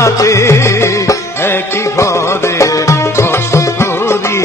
একসাথে একই ঘরে বসত করি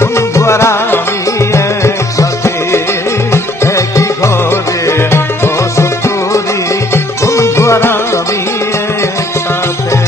বন্ধু আর আমি একসাথে একই ঘরে বসত করি বন্ধু আর আমি একসাথে।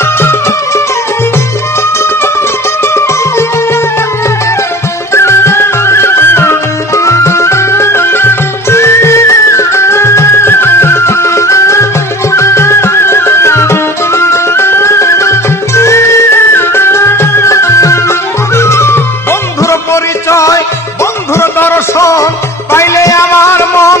বন্ধুর দর্শন পাইলে আমার মন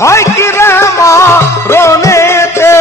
হয় কি রে মরণেতে,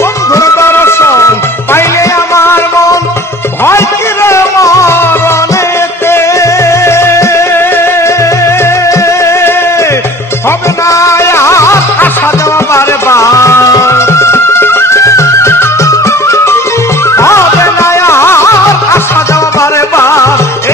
বন্ধুর দর্শন পাইলে আমার মন হয় কি রে মরণেতে, হবে না আশা দেওয়া বারবার,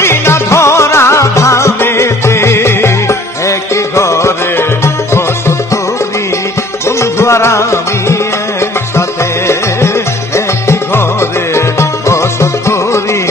এই না ধরা ধামেতে একই ঘরে বসত করি বন্ধু আর আমি একসাথে একই ঘরে বসত করি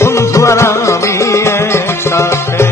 বন্ধু আর আমি একসাথে।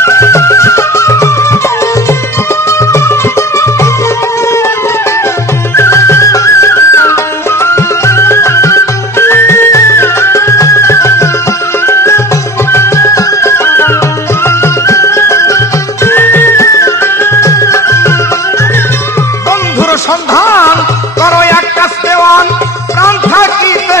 সন্ধান করো একটা দেওয়ান প্রাণ থাকিতে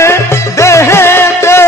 দেহেতে,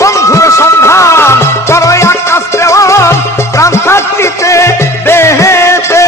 বন্ধুর সন্ধান করো একটা দেওয়ান প্রাণ থাকিতে দেহেতে,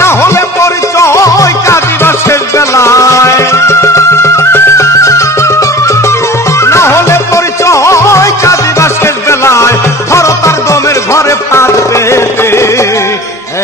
না হলে পরিচয় কাঁদিবা শেষ বেলায়, না হলে পরিচয় কাঁদিবা শেষ বেলায়, ধরো তার গমের ঘরে ফাঁদ পেতে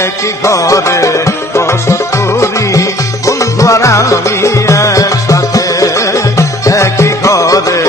একই ঘরে বসত করি বন্ধু আর আমি একসাথে একই ঘরে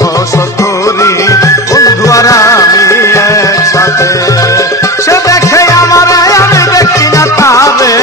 বসত করি বন্ধু আর আমি একসাথে। সে দেখে আমার আমি দেখি না তাবে,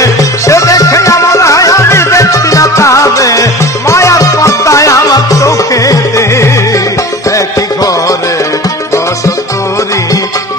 সে দেখে আমার আমি দেখি না তাবে, মায়ার পর্দায় আমার চোখে একই ঘরে বসত করি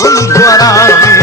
বন্ধু আর আমি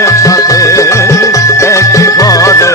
একসাথে একই ঘরে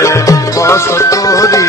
বসত করি